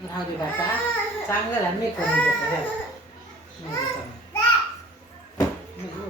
राहू दे बाबा, चांगलं झालं मी करून देतो हे. मी देतो. मी हो.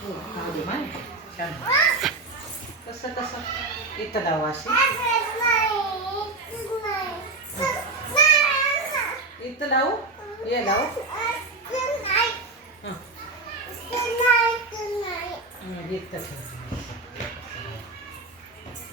हो, राहू दे माय. छान. कसं कसं इथं लावू अशी इथं लावू ये लावू हं. इथं ठेव.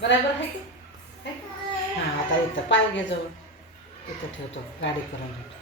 बरोबर आहे की हां आता इथं पाय घे जवळ इथं ठेवतो गाडी करून देतो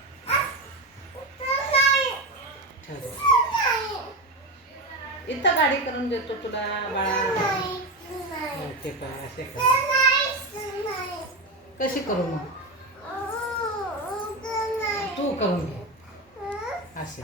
ठेवतो इथं गाडी करून देतो तुला बाळा ते काय असे कर कशी करू मग तू करून घे असे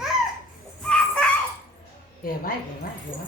हे बाय हे बाय हे बाय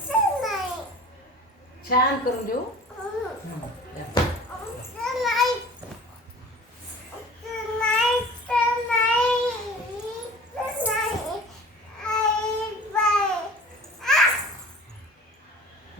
छान करून देऊ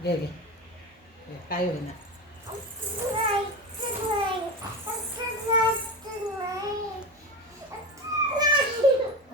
घे घे काय होईना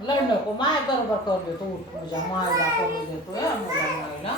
लढ नको माय बरोबर करू देतो तुझ्या मायला करू देतो या मुला मायला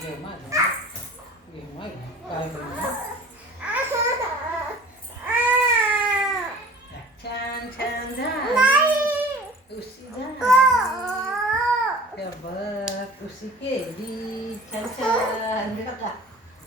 घे माझ्या घे माय काय होईना छान छान झाली उशी झाली बघ उशी केली छान छान बघा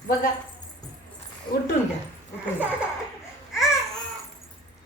बघा उठून घ्या उठून घ्या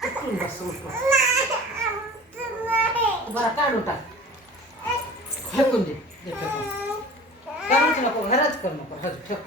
उठून बस उठून बरं काढून टाक फेकून दे फेकून करूच नको घराच करू नको हज ठेव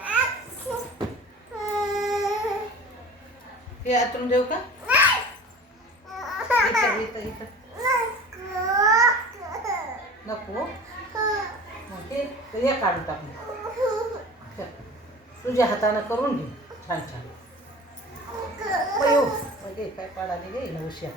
हे आतून देऊ का इथं इथं इथं नको मग ते हे काढून टाक तुझ्या हातानं करून घे छान छान म्हणजे काय पाडाली गे ना उश्या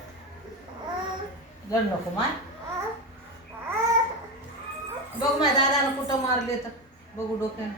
जड नको माय बघ माझ्या दादानं कुठं मारले तर बघू डोक्यानं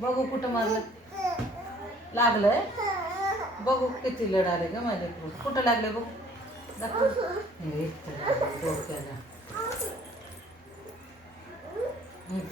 बघू कुठं मारलं लागलंय बघू किती लढाले ग माझ्या कुठं लागले बघू दाखव डोक्याला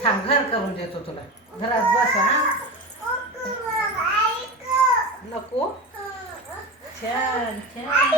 थांब घर करून देतो तुला घरात बस हा नको छान छान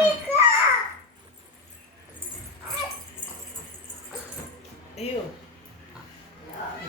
अयो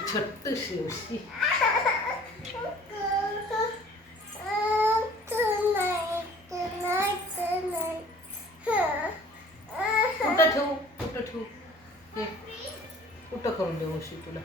छोटीशी उशी कुठं ठेवू हे कुठं करून देऊ उशी तुला